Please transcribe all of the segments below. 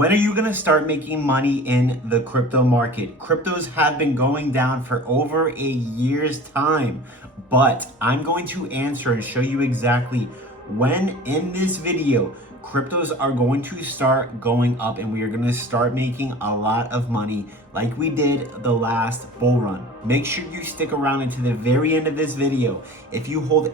When are you going to start making money in the crypto market? Cryptos have been going down for over a year's time, but I'm going to answer and show you exactly when in this video cryptos are going to start going up and we are going to start making a lot of money like we did the last bull run. Make sure you stick around until the very end of this video. If you hold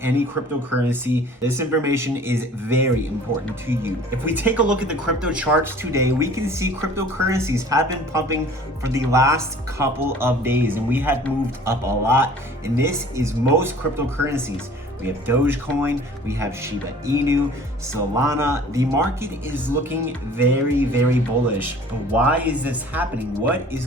any cryptocurrency, this information is very important to you. If we take a look at the crypto charts today, we can see cryptocurrencies have been pumping for the last couple of days and we had moved up a lot, and this is most cryptocurrencies. We have Dogecoin, we have Shiba Inu, Solana. The market is looking very, very bullish. But why is this happening? What is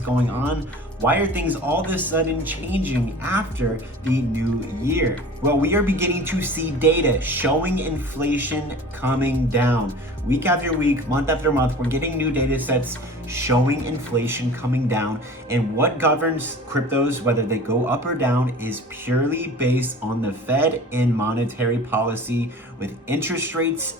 going on? Why are things all of a sudden changing after the new year? Well, we are beginning to see data showing inflation coming down. Week after week, month after month, we're getting new data sets showing inflation coming down. And what governs cryptos, whether they go up or down, is purely based on the Fed and monetary policy with interest rates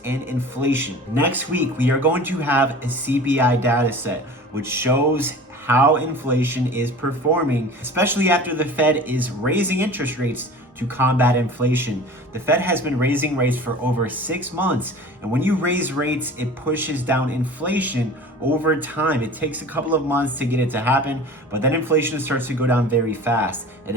and inflation. Next week, we are going to have a CPI data set, which shows how inflation is performing, especially after the Fed is raising interest rates to combat inflation. The Fed has been raising rates for over 6 months, and when you raise rates, it pushes down inflation over time. It takes a couple of months to get it to happen, but then inflation starts to go down very fast. It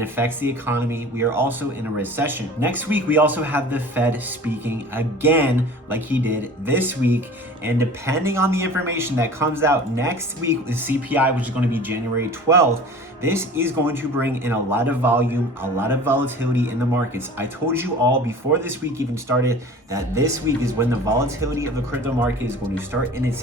affects the economy. We are also in a recession. Next week, we also have the Fed speaking again, like he did this week, and depending on the information that comes out next week, the CPI, which is going to be January 12th, this is going to bring in a lot of volume, a lot of volatility in the markets. I told you all before this week even started that this week is when the volatility of the crypto market is going to start, and it's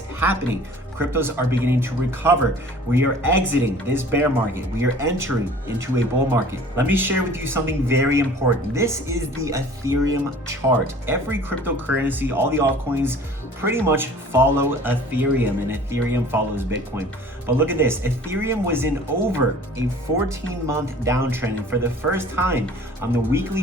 happening. Cryptos are beginning to recover. We are exiting this bear market. We are entering into a bull market. Let me share with you something very important. This is the Ethereum chart. Every cryptocurrency, all the altcoins pretty much follow Ethereum, and Ethereum follows Bitcoin. But look at this. Ethereum was in over a 14-month downtrend, and for the first time on the weekly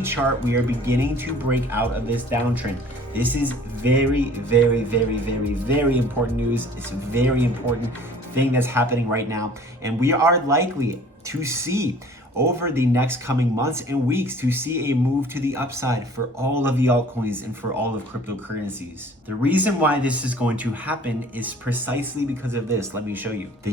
chart, we are beginning to break out of this downtrend. This is very, very, very, very, very important news. It's a very important thing that's happening right now, and we are likely to see over the next coming months and weeks to see a move to the upside for all of the altcoins and for all of cryptocurrencies. The reason why this is going to happen is precisely because of this. Let me show you. The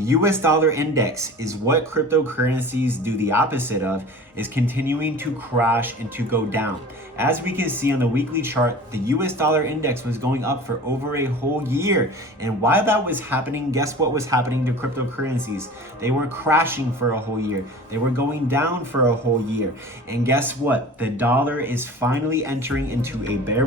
US dollar index is what cryptocurrencies do the opposite of, is continuing to crash and to go down. As we can see on the weekly chart, the US dollar index was going up for over a whole year. And while that was happening, guess what was happening to cryptocurrencies? They were crashing for a whole year. They were going down for a whole year. And guess what? The dollar is finally entering into a bear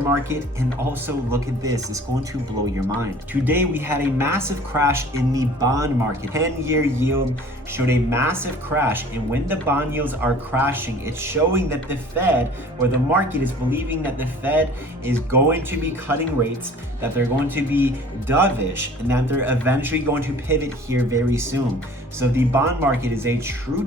market. And also look at this, it's going to blow your mind. Today we had a massive crash in the bond market. 10-year yield showed a massive crash, and when the bond yields are crashing, it's showing that the Fed, or the market, is believing that the Fed is going to be cutting rates, that they're going to be dovish, and that they're eventually going to pivot here very soon. So the bond market is a true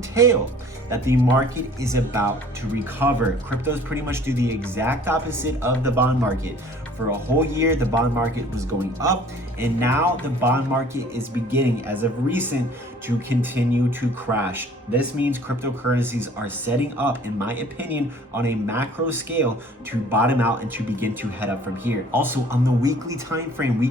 tale that the market is about to recover. Cryptos pretty much do the exact opposite of the bond market. For a whole year, the bond market was going up, and now the bond market is beginning, as of recent, to continue to crash. This means cryptocurrencies are setting up, in my opinion, on a macro scale to bottom out and to begin to head up from here. Also, on the weekly time frame, we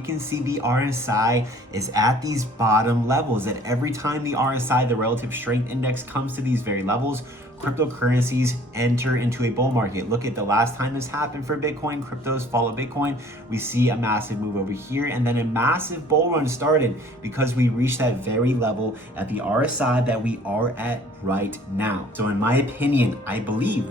can see the RSI is at these bottom levels. That every time the RSI, the relative strength index, comes to these very levels, cryptocurrencies enter into a bull market. Look at the last time this happened for Bitcoin. Cryptos follow Bitcoin. We see a massive move over here, and then a massive bull run started because we reached that very level at the RSI that we are at right now. So in my opinion, I believe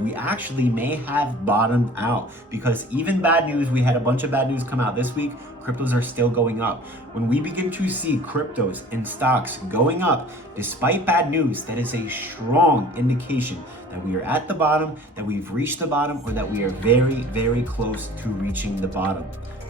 we actually may have bottomed out, because even bad news, we had a bunch of bad news come out this week, cryptos are still going up. When we begin to see cryptos and stocks going up despite bad news, that is a strong indication that we are at the bottom, that we've reached the bottom, or that we are very, very close to reaching the bottom.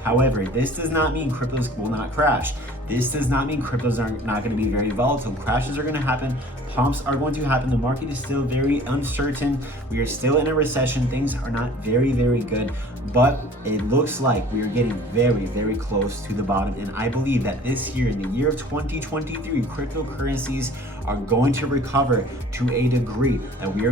However, this does not mean cryptos will not crash. This does not mean cryptos are not going to be very volatile. Crashes are going to happen. Pumps are going to happen. The market is still very uncertain. We are still in a recession. Things are not very, very good, but it looks like we are getting very, very close to the bottom. And I believe that this year, in the year of 2023, cryptocurrencies are going to recover to a degree that we are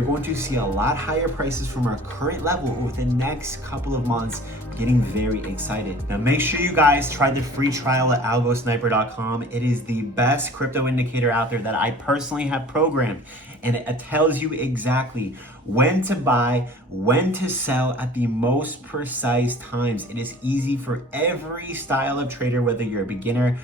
going to see a lot higher prices from our current level over the next couple of months. Getting very excited. Now make sure you guys try the free trial at algosniper.com. It is the best crypto indicator out there that I personally have programmed, and it tells you exactly when to buy, when to sell at the most precise times. It is easy for every style of trader, whether you're a beginner,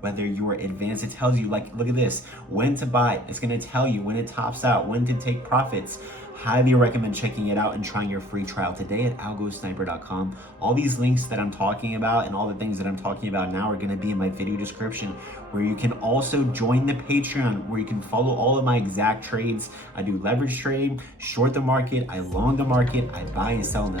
whether you are advanced. It tells you, like, look at this, when to buy. It's going to tell you when it tops out, when to take profits. Highly recommend checking it out and trying your free trial today at algosniper.com. All these links that I'm talking about and all the things that I'm talking about now are going to be in my video description, where you can also join the Patreon, where you can follow all of my exact trades. I do leverage trade, short the market, I long the market, I buy and sell in the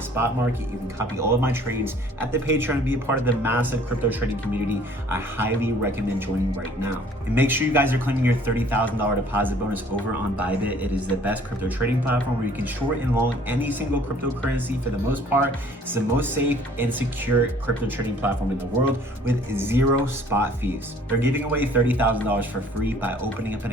spot market. You can copy all of my trades at the Patreon and be a part of the massive crypto trading community. I highly recommend joining right now. And make sure you guys are claiming your $30,000 deposit bonus over on Bybit. It is the best crypto trading platform where you can short and long any single cryptocurrency for the most part. It's the most safe and secure crypto trading platform in the world with zero spot fees. They're giving away $30,000 for free by opening up an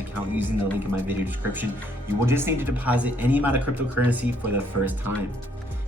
account using the link in my video description. You will just need to deposit any amount of cryptocurrency for the first time.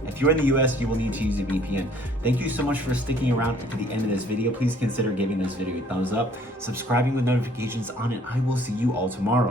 If you're in the US, you will need to use a VPN. Thank you so much for sticking around to the end of this video. Please consider giving this video a thumbs up, subscribing with notifications on, and I will see you all tomorrow.